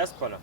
Dijaspora?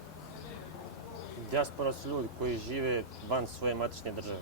Dijaspora su ljudi koji žive van svoje matične države.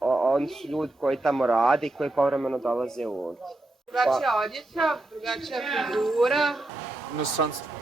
Oni su ljudi koji tamo radi i koji povremeno dolaze ovdje. Drugačija odjeća, drugačija figura. Inostranstvo.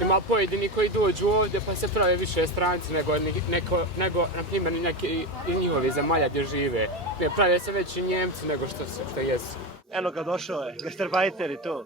Ima pojedini koji dođu ovdje pa se prave više stranci nego na primjer, neki iz njihovih zemalja gdje žive. Ne, prave se veći Njemci nego što jesu. Eno ga došao je, gastarbajter i to.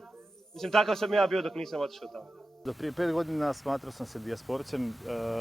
Mislim, takav sam ja bio dok nisam otišao tamo. Do prije 5 godina smatrao sam se dijasporcem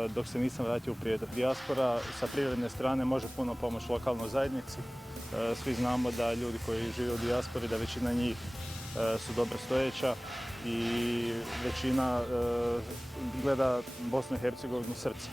dok se nisam vratio u Prijedor. Dijaspora sa privredne strane može puno pomoći lokalnoj zajednici. Svi znamo da ljudi koji žive u dijaspori, da većina njih su dobro stojeća i većina gleda Bosnu i Hercegovinu srcem.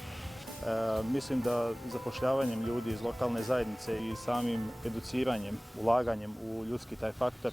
Mislim da zapošljavanjem ljudi iz lokalne zajednice i samim educiranjem, ulaganjem u ljudski taj faktor,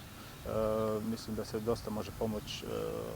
mislim da se dosta može pomoći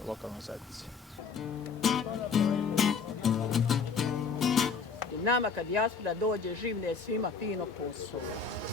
lokalnoj zajednici. Nama kad dijaspora dođe, živne svima fino posao.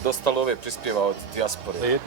Dosta love prispjeva od dijaspore. 1/3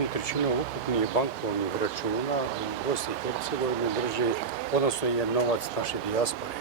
ukupnih bankovnih računa u Bosni i Hercegovini drži, odnosno je novac naše dijaspore.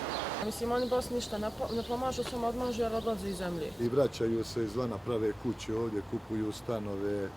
Mislim, oni baš ništa ne pomažu, samo odmažu jer odlaze iz zemlje. I vraćaju se izvana, prave kuće ovdje, kupuju stanove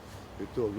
i to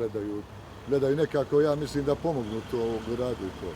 gledaju nekako, ja mislim da pomognu to u radu i to.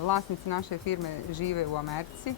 Vlasnici naše firme žive u Americi,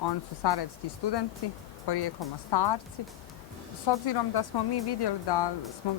oni su sarajevski studenti, porijeklom Mostarci. S obzirom da smo mi vidjeli da smo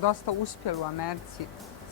dosta uspjeli u Americi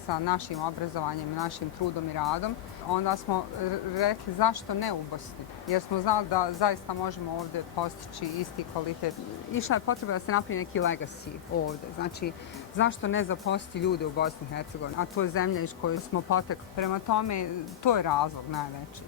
sa našim obrazovanjem, našim trudom i radom, onda smo rekli zašto ne u Bosni, jer smo znali da zaista možemo ovdje postići isti kvalitet. Išla je potreba da se napravi neki legacy ovdje, znači zašto ne zaposliti ljude u Bosni i Hercegovini, a to je zemlja iz koju smo potekli. Prema tome, to je razlog najveći.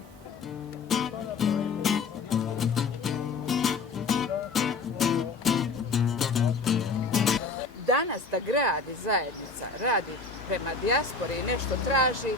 Danas da grad i zajednica radi prema dijaspori i nešto traži,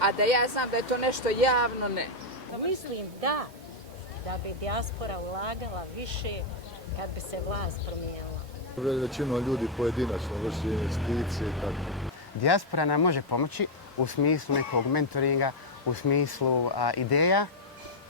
a da ja znam da je to nešto javno, ne. Mislim da bi dijaspora ulagala više kad bi se vlast promijenila. Većina ljudi pojedinačno vrši investicije i tako. Dijaspora nam može pomoći u smislu nekog mentoringa, u smislu ideja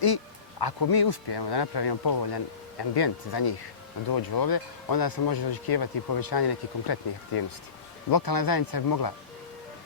i ako mi uspijemo da napravimo povoljan ambijent za njih da dođu ovdje, onda se može očekivati povećanje nekih konkretnih aktivnosti. Lokalna zajednica bi mogla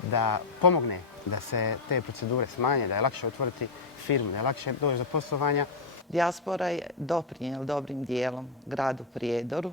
da pomogne da se te procedure smanje, da je lakše otvoriti firmu, da je lakše doći do poslovanja. Dijaspora je doprinijela dobrim dijelom gradu Prijedoru.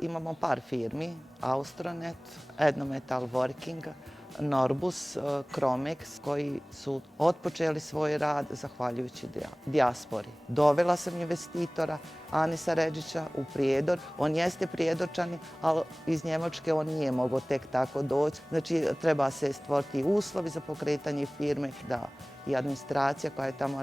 Imamo par firmi, Austronet, Ednometal Working, Norbus, Cromex, koji su otpočeli svoj rad zahvaljujući dijaspori. Dovela sam investitora Anisa Ređića u Prijedor. On jeste prijedorčanin, ali iz Njemačke on nije mogao tek tako doći. Znači, treba se stvoriti uslovi za pokretanje firme, da i administracija koja je tamo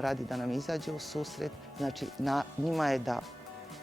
radi da nam izađe u susret. Znači, njima je da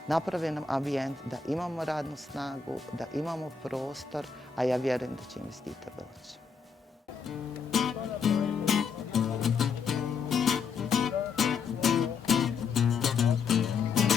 naprave nam ambijent, da imamo radnu snagu, da imamo prostor, a ja vjerujem da će investitor doći.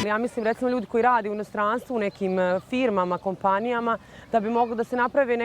Ja mislim, recimo, ljudi koji rade u inostranstvu, u nekim firmama, kompanijama, da bi moglo da se napravi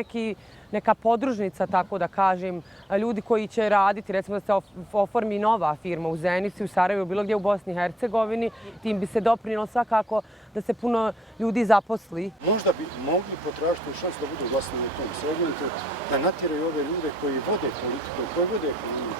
neka podružnica, tako da kažem, ljudi koji će raditi, recimo da se oformi nova firma u Zenici, u Sarajevu, bilo gdje u Bosni i Hercegovini, tim bi se doprinijelo svakako da se puno ljudi zaposli. Možda bi mogli potražiti šansu da budu glasni u tom segmentu, da natjeraju ove ljude koji vode politiku,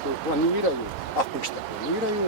koji planiraju, ako išta planiraju,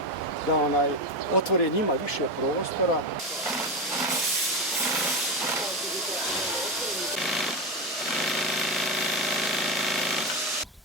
da otvore njima više prostora.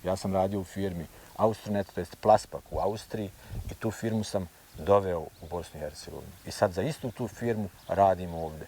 Ja sam radio u firmi Austronet, to jest Plaspak u Austriji i tu firmu sam doveo u Bosnu i Hercegovinu. I sad za istu tu firmu radimo ovdje.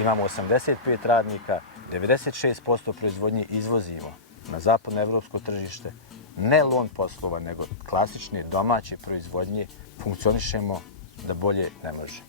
Imamo 85 radnika, 96% proizvodnje izvozimo na zapadno evropsko tržište. Ne lon poslova, nego klasične domaće proizvodnje. Funkcionišemo da bolje ne može.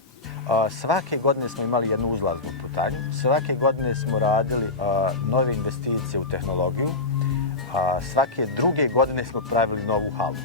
Svake godine smo imali jednu uzlaznu putanju. Svake godine smo radili nove investicije u tehnologiju. Svake druge godine smo pravili novu halu.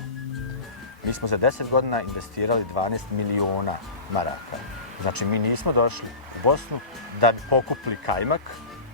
Mi smo za 10 godina investirali 12 miliona maraka. Znači, mi nismo došli u Bosnu da bi pokupili kajmak,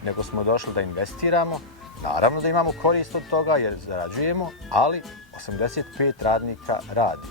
nego smo došli da investiramo. Naravno da imamo korist od toga jer zarađujemo, ali 85 radnika radi.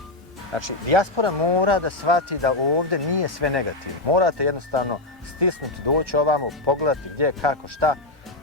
Znači, dijaspora mora da shvati da ovdje nije sve negativno. Morate jednostavno stisnuti, doći ovamo, pogledati gdje, kako, šta,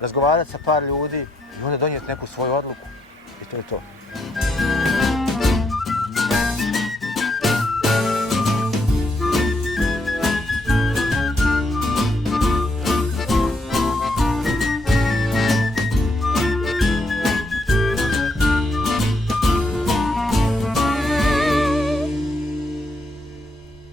razgovarati sa par ljudi i onda donijeti neku svoju odluku. I to je to.